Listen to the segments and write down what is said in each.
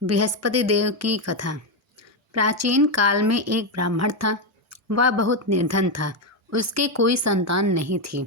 बृहस्पति देव की कथा। प्राचीन काल में एक ब्राह्मण था। वह बहुत निर्धन था। उसके कोई संतान नहीं थी।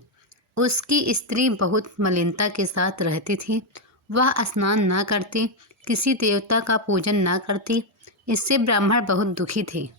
उसकी स्त्री बहुत मलिनता के साथ रहती थी। वह स्नान ना करती, किसी देवता का पूजन ना करती। इससे ब्राह्मण बहुत दुखी थे।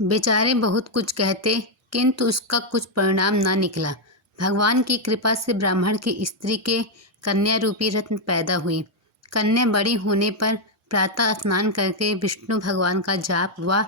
बेचारे बहुत कुछ कहते, किंतु उसका कुछ परिणाम ना निकला। भगवान की कृपा से ब्राह्मण की स्त्री के कन्या रूपी रत्न पैदा हुई। कन्या बड़ी होने पर प्रातः स्नान करके विष्णु भगवान का जाप व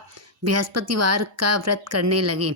बृहस्पतिवार का व्रत करने लगी।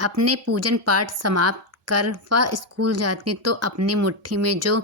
अपने पूजन पाठ समाप्त कर वह स्कूल जाती तो अपनी मुट्ठी में जौ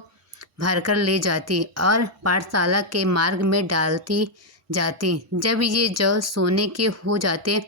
भरकर ले जाती और पाठशाला के मार्ग में डालती जाती। जब ये जौ सोने के हो जाते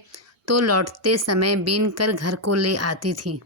तो लौटते समय बीन कर घर को ले आती थी।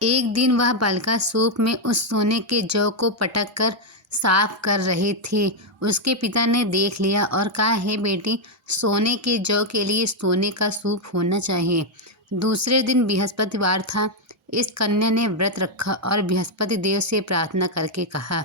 एक दिन वह बालिका सूप में उस सोने के जौ को पटक कर साफ कर रही थी। उसके पिता ने देख लिया और कहा, हे बेटी, सोने के जौ के लिए सोने का सूप होना चाहिए। दूसरे दिन बृहस्पतिवार था। इस कन्या ने व्रत रखा और बृहस्पति देव से प्रार्थना करके कहा,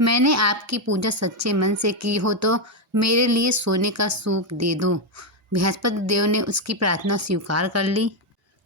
मैंने आपकी पूजा सच्चे मन से की हो तो मेरे लिए सोने का सूप दे दो। बृहस्पति देव ने उसकी प्रार्थना स्वीकार कर ली।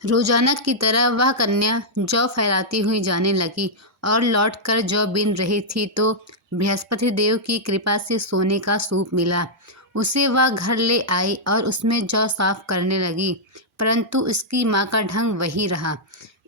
रोजाना की तरह वह कन्या जौ फैलाती हुई जाने लगी और लौटकर जौ बीन रही थी तो बृहस्पति देव की कृपा से सोने का सूप मिला। उसे वह घर ले आई और उसमें जौ साफ करने लगी, परंतु उसकी माँ का ढंग वही रहा।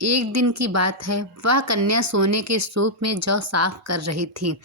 एक दिन की बात है, वह कन्या सोने के सूप में जौ साफ कर रही थी।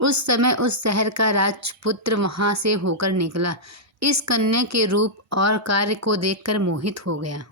उस समय उस शहर का राजपुत्र वहां से होकर निकला। इस कन्या के रूप और कार्य को देखकर मोहित हो गया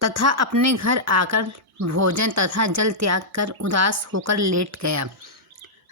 तथा अपने घर आकर भोजन तथा जल त्याग कर उदास होकर लेट गया।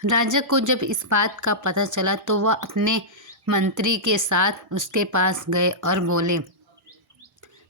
राजा को जब इस बात का पता चला तो वह अपने मंत्री के साथ उसके पास गए और बोले,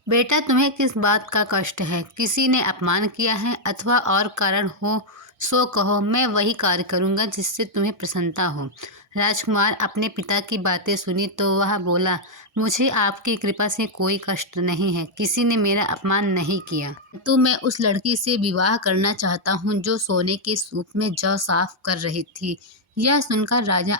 बेटा, तुम्हें किस बात का कष्ट है? किसी ने अपमान किया है अथवा और कारण हो सो कहो, मैं वही कार्य करूँगा जिससे तुम्हें प्रसन्नता हो। राजकुमार अपने पिता की बातें सुनी तो वह बोला, मुझे आपकी कृपा से कोई कष्ट नहीं है। किसी ने मेरा अपमान नहीं किया। तो मैं उस लड़की से विवाह करना चाहता हूँ जो सोने के सूप में जौ साफ कर रही थी। यह सुनकर राजा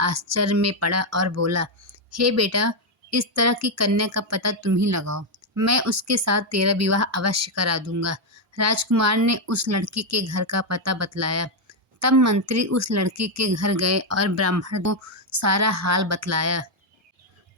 आश्चर्य में पड़ा और बोला, हे बेटा, इस तरह की कन्या का पता तुम ही लगाओ। मैं उसके साथ तेरा विवाह अवश्य करा दूंगा। राजकुमार ने उस लड़की के घर का पता बतलाया। तब मंत्री उस लड़की के घर गए और ब्राह्मण को सारा हाल बतलाया।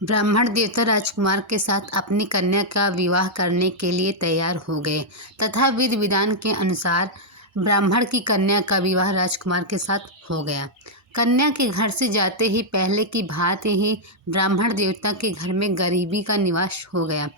ब्राह्मण देवता राजकुमार के साथ अपनी कन्या का विवाह करने के लिए तैयार हो गए तथा विधि विधान के अनुसार ब्राह्मण की कन्या का विवाह राजकुमार के साथ हो गया। कन्या के घर से जाते ही पहले की भांति ही ब्राह्मण देवता के घर में गरीबी का निवास हो गया।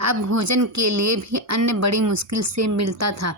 अब भोजन के लिए भी अन्न बड़ी मुश्किल से मिलता था।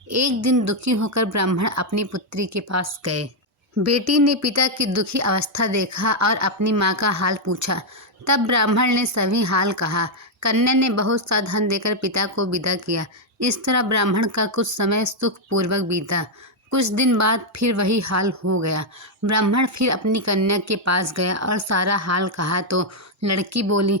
एक दिन दुखी होकर ब्राह्मण अपनी पुत्री के पास गए। बेटी ने पिता की दुखी अवस्था देखा और अपनी माँ का हाल पूछा। तब ब्राह्मण ने सभी हाल कहा। कन्या ने बहुत सा धन देकर पिता को विदा किया। इस तरह ब्राह्मण का कुछ समय सुखपूर्वक बीता। कुछ दिन बाद फिर वही हाल हो गया। ब्राह्मण फिर अपनी कन्या के पास गया और सारा हाल कहा तो लड़की बोली,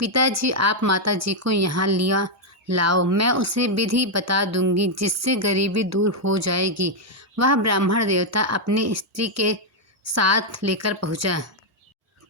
पिताजी, आप माताजी को यहाँ लिया लाओ, मैं उसे विधि बता दूंगी जिससे गरीबी दूर हो जाएगी। वह ब्राह्मण देवता अपनी स्त्री के साथ लेकर पहुंचा।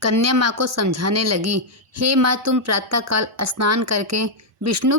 कन्या माँ को समझाने लगी, हे माँ, तुम प्रातःकाल स्नान करके विष्णु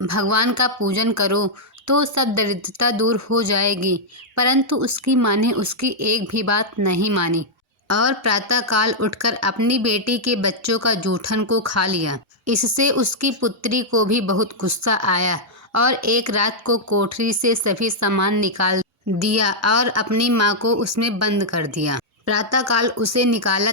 भगवान का पूजन करो तो सब दरिद्रता दूर हो जाएगी। परंतु उसकी माँ ने उसकी एक भी बात नहीं मानी और प्रातःकाल उठकर अपनी बेटी के बच्चों का जूठन को खा लिया। इससे उसकी पुत्री को भी बहुत गुस्सा आया और एक रात को कोठरी से सभी सामान निकाल दिया और अपनी माँ को उसमें बंद कर दिया। प्रातःकाल उसे निकाला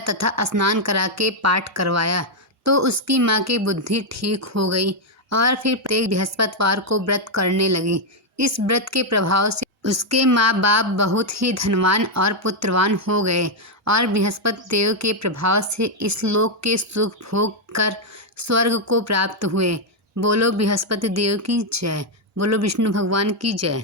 तथा स्नान करा के पाठ करवाया तो उसकी माँ की बुद्धि ठीक हो गई और फिर प्रत्येक बृहस्पतिवार को व्रत करने लगी। इस व्रत के प्रभाव से उसके माँ बाप बहुत ही धनवान और पुत्रवान हो गए और बृहस्पति देव के प्रभाव से इस लोक के सुख भोग कर स्वर्ग को प्राप्त हुए। बोलो बृहस्पति देव की जय। बोलो विष्णु भगवान की जय।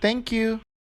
Thank you.